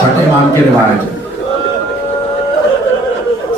چھٹے امام کی روایت ہے.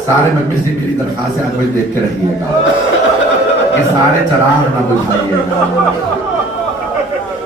سارے مجمع سے میری درخواست ہے آج مجھے دیکھ کے رہیے گا کہ سارے چراغ نہ بجھائیے گا.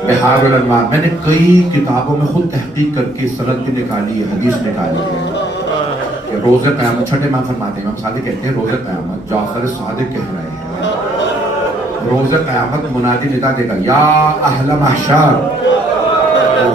بہار الانوار میں نے کئی کتابوں میں خود تحقیق کر کے سند بھی نکالی ہے, حدیث نکالی ہے کہ روز قیامت, چھٹے امام فرماتے ہیں, امام صادق کہتے ہیں روز قیامت جعفر صادق کہہ رہے ہیں, روز قیامت منادی ندا دے گا یا اہل محشر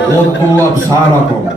غضوا ابصارکم,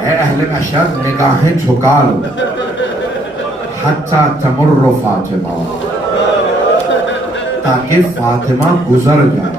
اے اہل محشر نگاہیں جھکا لو, حتی تمر فاطمہ, تاکہ فاطمہ گزر جائے.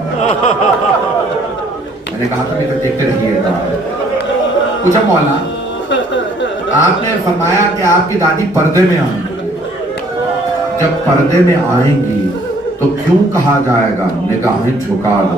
میں نے کہا تھا کہ دیکھتے رہیے گا. پوچھا مولا آپ نے فرمایا کہ آپ کی دادی پردے میں آئیں گی, جب پردے میں آئیں گی تو کیوں کہا جائے گا نگاہیں جھکا لو؟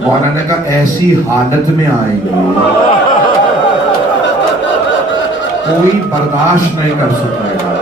مولا نے کہا ایسی حالت میں آئیں گی کوئی برداشت نہیں کر سکے گا.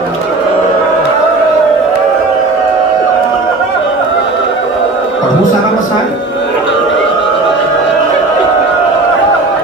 پڑھوں سارا مسائل؟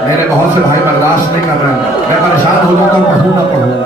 میرے بہت سے بھائی برداشت نہیں کر رہے ہیں, میں پریشان ہو جاتا ہوں پڑھوں نہ پڑھوں.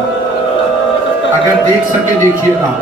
اگر دیکھ سکے دیکھیے گا.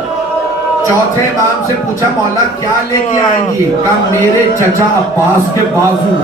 چوتھے امام سے پوچھا مولا کیا لے کے آئیں گی؟ کہا میرے چچا عباس کے بازو.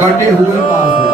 کٹے ہوئے بازو.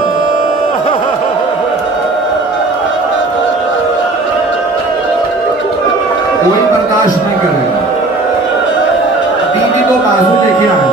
کوئی برداشت نہیں کرے گا. بیوی کو بازو لے کے آئے.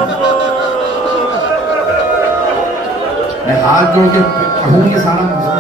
میں ہاتھ جوڑ کے کہوں یہ سارا مسئلہ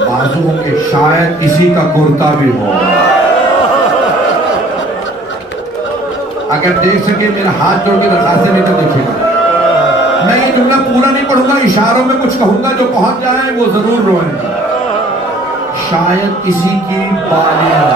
بازو ہوں گے, شاید کسی کا کرتا بھی ہو. اگر دیکھ سکے میرا ہاتھ جوڑ کے درخواست نہیں تو دیکھے گا. میں یہ جملہ پورا نہیں پڑھوں گا, اشاروں میں کچھ کہوں گا, جو پہنچ جائیں وہ ضرور روئیں. شاید کسی کی بالیاں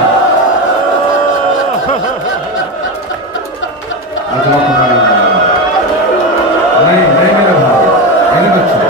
نہیں میرے بھائی, میرے بچے,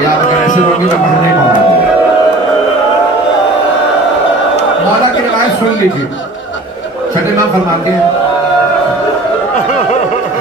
یہ آپ اگر ایسے روگی میں پڑھ نہیں پاؤں. مولا کی روایت سن لیجیے. چھٹے امام فرماتے ہیں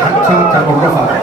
اچھا تمرف آتا,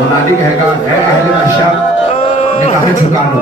منادی کہے گا اے اہل محشر نگاہیں جھکا لو,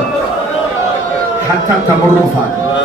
حتی تمرف آتا,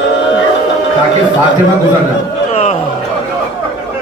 تاکہ فاطمہ گزر جائے.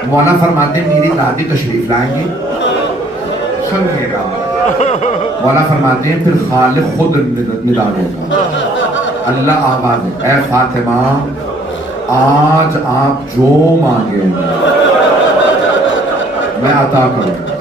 مولا فرماتے ہیں میری دادی تشریف لائیں گی, سنیے گا. مولا فرماتے ہیں پھر خالق خود ندا ہوگا, اللہ آواز ہے اے فاطمہ آج آپ جو مانگیں میں عطا کروں گا.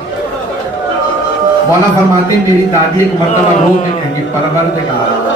مولا فرماتے ہیں میری دادی ایک مرتبہ رو کے کہیں گی پروردگارا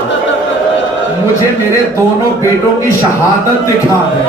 مجھے میرے دونوں بیٹوں کی شہادت دکھا دے.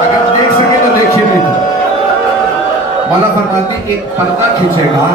اگر دیکھ سکے تو دیکھیے نہیں تو. مولا فرماتے ہیں ایک پردہ کھینچے گا,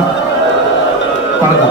پردہ,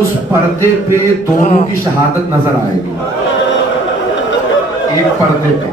اس پردے پہ دونوں کی شہادت نظر آئے گی. ایک پردے پہ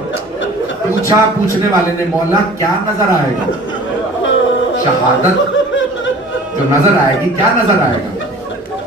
پوچھا پوچھنے والے نے مولا کیا نظر آئے گا؟ شہادت جو نظر آئے گی کیا نظر آئے گا؟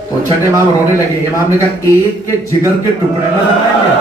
تو چھٹے امام رونے لگے. امام نے کہا ایک کے جگر کے ٹکڑے نظر آئیں گے,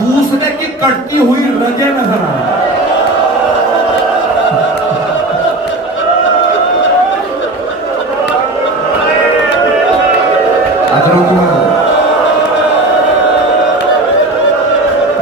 دوسرے کی کٹتی ہوئی رگیں نظر آئیں گے.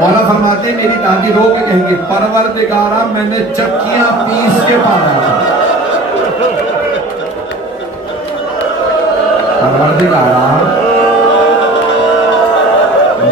مولا فرماتے ہیں میری دادی رو کے کہیں گے پروردگارا میں نے چکیاں پیس کے پالا تھا. پروردگارا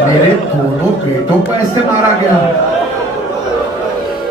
میرے دونوں بیٹوں کو ایسے مارا گیا.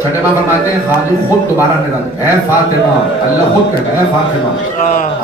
چھٹے ماں فرماتے ہیں خالق خود دوبارہ ندا دے اے فاطمہ, اللہ خود کہتا ہے اے فاطمہ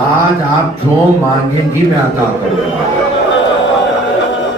آج آپ جو مانگیں گی میں عطا کروں گا.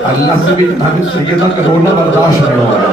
اللہ سے بھی جناب سیدہ کا رونا برداشت نہیں ہو رہا.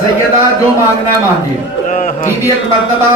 سیدہ جو مانگنا ہے مانگیے. بیوی ایک مرتبہ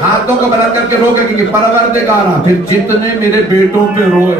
ہاتھوں کو بلند کر کے رو کے کہ پروردگارا پھر جتنے میرے بیٹوں پہ روئے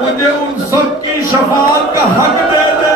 مجھے ان سب کی شفاعت کا حق دے دے.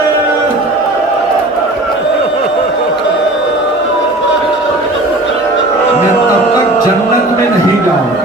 میں تب تک جنت میں نہیں جاؤں گا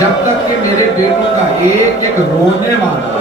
جب تک کہ میرے بیٹوں کا ایک ایک رونے والا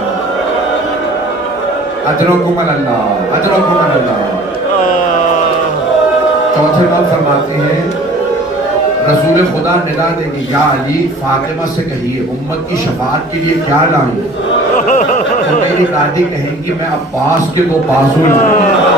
اجرکم اللہ اجرکم اللہ۔ چوتھے باب فرماتے ہیں رسول خدا ندا دے گی یا علی فاطمہ سے کہیے امت کی شفاعت کے لیے کیا لائیں؟ تو میری دادی کہیں گی میں عباس کے دو بازو لاؤں۔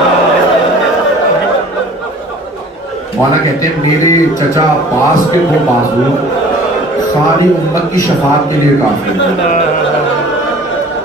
مولانا کہتے ہیں میرے چچا عباس کے دو بازو ساری امت کی شفاعت کے لیے کافی ہے،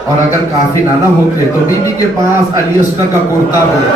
اور اگر کافی نہ ہوتے تو بی بی کے پاس علی اصغر کا کرتا بھی ہے،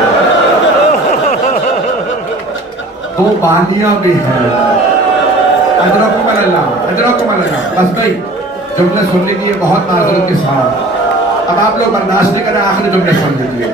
دو بالیاں بھی ہیں۔ اجرکم اللہ اجرکم اللہ۔ بس بھائی جملے سن لیجیے بہت معذرت کے ساتھ، اب آپ لوگ برداشت نہیں کریں، آخری جملے سن لیجیے۔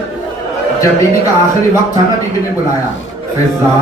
جب بی بی کا آخری وقت تھا نا، بی بی نے بلایا فضا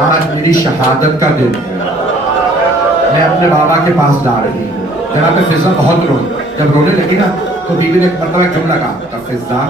آج میری شہادت کا دن ہے، میں اپنے بابا کے پاس جا رہی ہوں۔ جناب فضا بہت روئی، جب رونے لگی نا تو بی بی نے ایک مرتبہ جملہ کہا فضا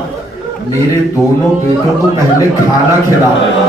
میرے دونوں بیٹوں کو پہلے کھانا کھلا رہے ہیں،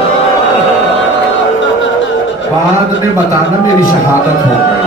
بعد میں بتانا میری شہادت ہو گئی۔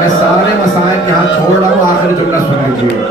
میں سارے مسائل یہاں چھوڑ رہا ہوں، آخری جملہ سن لیجیے۔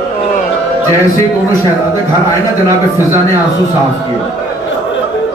جیسے دونوں شہزادے گھر آئے نا، جناب فضا نے آنسو صاف کیے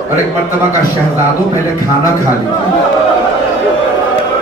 اور ایک مرتبہ کا شہزادوں پہلے کھانا کھا لیجیے۔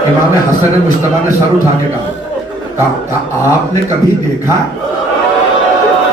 امام حسن مجتبیٰ نے سر اٹھا کے کہا آپ نے کبھی دیکھا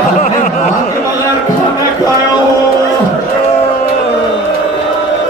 اپنے ماں کے بغیر کھانا کھایا ہو؟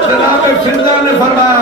جناب فضا نے فرمایا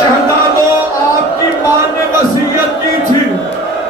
شہزادوں آپ کی ماں نے وصیت کی تھی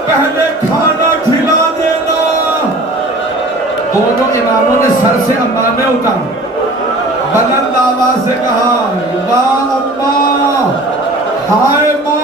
پہلے کھانا کھلا دینا۔ دونوں اماموں نے سر سے امامے اتارے، بلند آواز سے کہا واہ اماں ہائے ماں۔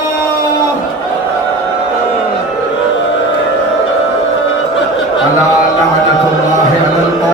اللہ